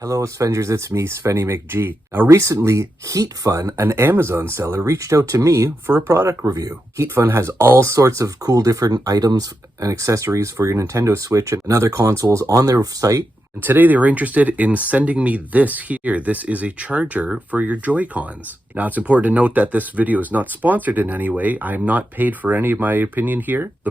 Hello, Svenny it's me, Svenny McG. Now, recently, HEATFUN, an Amazon seller, reached out to me for a product review. HEATFUN has all sorts of cool different items and accessories for your Nintendo Switch and other consoles on their site. And today they were interested in sending me this here. This is a charger for your Joy-Cons. Now, it's important to note that this video is not sponsored in any way. I'm not paid for any of my opinion here. The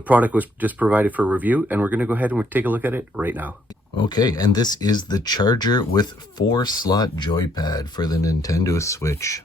product was just provided for review, and we're going to go ahead and take a look at it right now. Okay, and this is the charger with 4-slot joypad for the Nintendo Switch.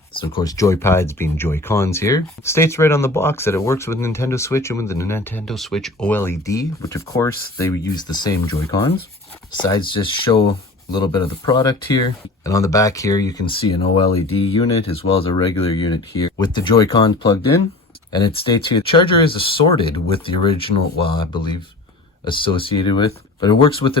So, of course, joypads being Joy-Cons here. It states right on the box that it works with Nintendo Switch and with the Nintendo Switch OLED, which, of course, they use the same Joy-Cons. Sides just show a little bit of the product here. And on the back here, you can see an OLED unit as well as a regular unit here with the Joy-Cons plugged in. And it states here, the charger is assorted with the original, well, I believe, associated with, but it works with the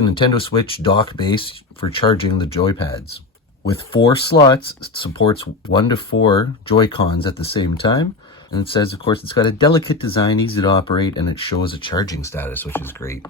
Nintendo Switch dock base for charging the joypads. With 4 slots, it supports 1 to 4 Joy-Cons at the same time. And it says, of course, it's got a delicate design, easy to operate, and it shows a charging status, which is great.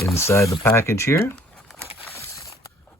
Inside the package here,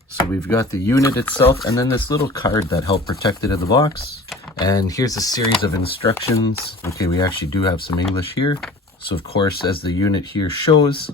so we've got the unit itself and then this little card that helped protect it in the box. And here's a series of instructions. Okay, we actually do have some English here. So of course, as the unit here shows,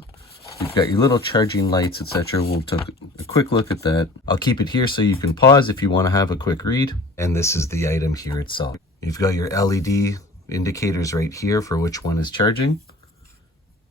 you've got your little charging lights, etc. We'll take a quick look at that. I'll keep it here so you can pause if you want to have a quick read. And this is the item here itself. You've got your LED indicators right here for which one is charging.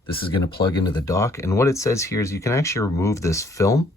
This is going to plug into the dock. And what it says here is you can actually remove this film.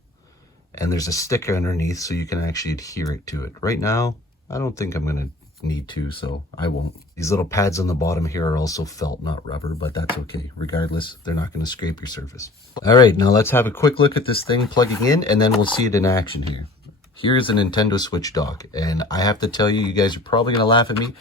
And there's a sticker underneath so you can actually adhere it to it. Right now, I don't think I'm going to need to, so I won't. These little pads on the bottom here are also felt, not rubber, but that's okay. Regardless, they're not going to scrape your surface. All right, now let's have a quick look at this thing plugging in, and then we'll see it in action here. Here's a Nintendo Switch dock, and I have to tell you, you guys are probably going to laugh at me.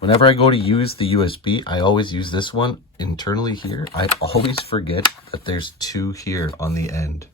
Whenever I go to use the USB, I always use this one internally here. I always forget that there's 2 here on the end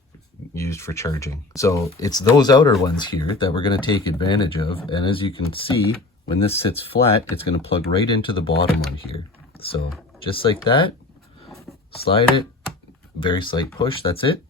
used for charging. So it's those outer ones here that we're going to take advantage of. And as you can see, when this sits flat, it's going to plug right into the bottom one here. So just like that, slide it, very slight push, that's it.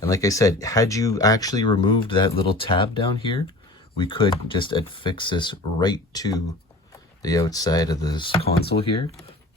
And like I said, had you actually removed that little tab down here, we could just affix this right to the outside of this console here.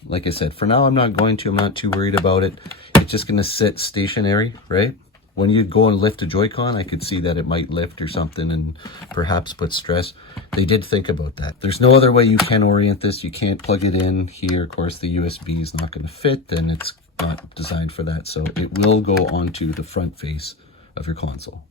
Like I said, for now, I'm not too worried about it. It's just going to sit stationary, right? When you go and lift a Joy-Con, I could see that it might lift or something and perhaps put stress. They did think about that. There's no other way you can orient this. You can't plug it in here. Of course, the USB is not going to fit, and it's not designed for that. So it will go onto the front face of your console,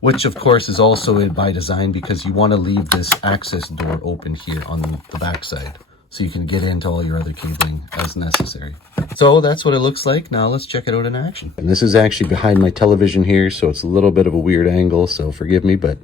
which of course is also by design because you want to leave this access door open here on the back side, so you can get into all your other cabling as necessary. So that's what it looks like. Now let's check it out in action. And this is actually behind my television here, so it's a little bit of a weird angle, so forgive me, but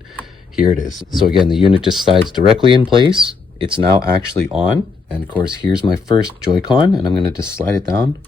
here it is. So again, the unit just slides directly in place. It's now actually on. And of course, here's my first Joy-Con, and I'm going to just slide it down.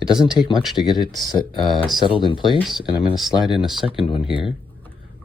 It doesn't take much to get it settled in place, and I'm going to slide in a second one here.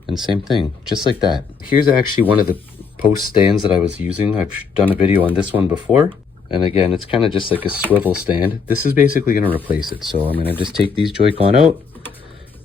And same thing, just like that. Here's actually one of the post stands that I was using. I've done a video on this one before. And again, it's kind of just like a swivel stand. This is basically going to replace it. So I'm going to just take these Joy-Con out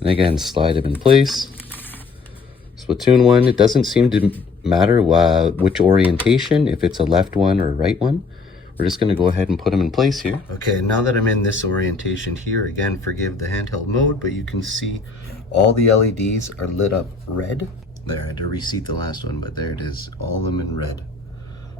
and again, slide them in place. Splatoon one, it doesn't seem to matter which orientation, if it's a left one or a right one. We're just going to go ahead and put them in place here. Okay, now that I'm in this orientation here, again, forgive the handheld mode, but you can see all the LEDs are lit up red. There, I had to reseat the last one, but there it is, all of them in red.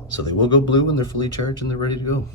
So they will go blue when they're fully charged and they're ready to go.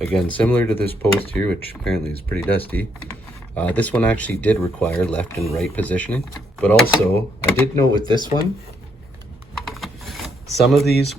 Again, similar to this post here, which apparently is pretty dusty. This one actually did require left and right positioning. But also, I did note with this one, some of these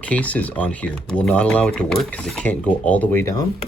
cases on here will not allow it to work because it can't go all the way down.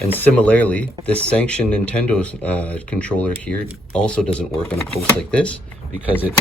And similarly, this sanctioned Nintendo controller here also doesn't work on a post like this because it,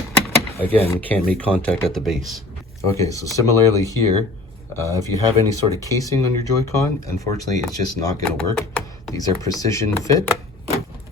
again, can't make contact at the base. Okay, so similarly here, if you have any sort of casing on your Joy-Con, unfortunately, it's just not going to work. These are precision fit,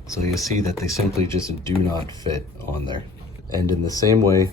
so you see that they simply just do not fit on there. And in the same way,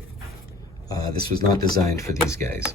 this was not designed for these guys.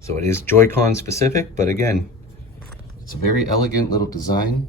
So it is Joy-Con specific, but again, It's a very elegant little design.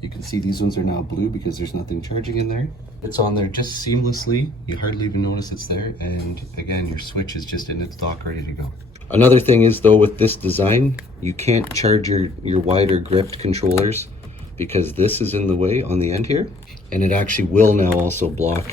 You can see these ones are now blue because there's nothing charging in there. It's on there just seamlessly. You hardly even notice it's there. And again, your switch is just in its dock ready to go. Another thing is though, with this design, you can't charge your wider gripped controllers because this is in the way on the end here. And it actually will now also block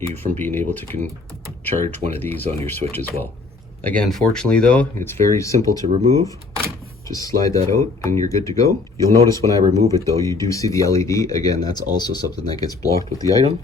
you from being able to charge one of these on your switch as well. Again, fortunately though, it's very simple to remove. Just slide that out and you're good to go. You'll notice when I remove it though, you do see the LED. Again, that's also something that gets blocked with the item.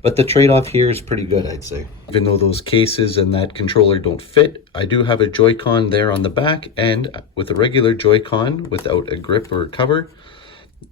But the trade-off here is pretty good, I'd say. Even though those cases and that controller don't fit, I do have a Joy-Con there on the back, and with a regular Joy-Con without a grip or a cover,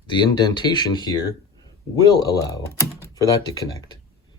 the indentation here will allow for that to connect.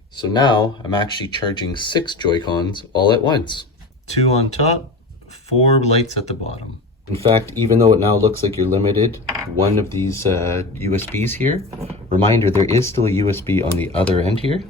So now I'm actually charging 6 Joy-Cons all at once. 2 on top, 4 lights at the bottom. In fact, even though it now looks like you're limited, one of these USBs here, reminder, there is still a USB on the other end here.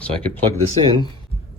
So I could plug this in,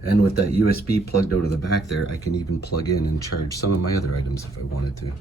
and with that USB plugged out of the back there, I can even plug in and charge some of my other items if I wanted to.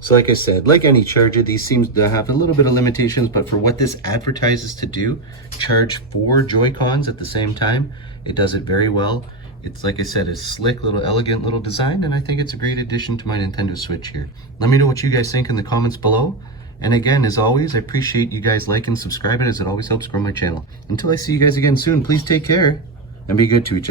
So like I said, like any charger, these seem to have a little bit of limitations, but for what this advertises to do, charge 4 Joy-Cons at the same time, it does it very well. It's, like I said, a slick little elegant little design, and I think it's a great addition to my Nintendo Switch here. Let me know what you guys think in the comments below. And again, as always, I appreciate you guys liking and subscribing, as it always helps grow my channel. Until I see you guys again soon, please take care and be good to each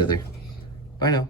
other. Bye now.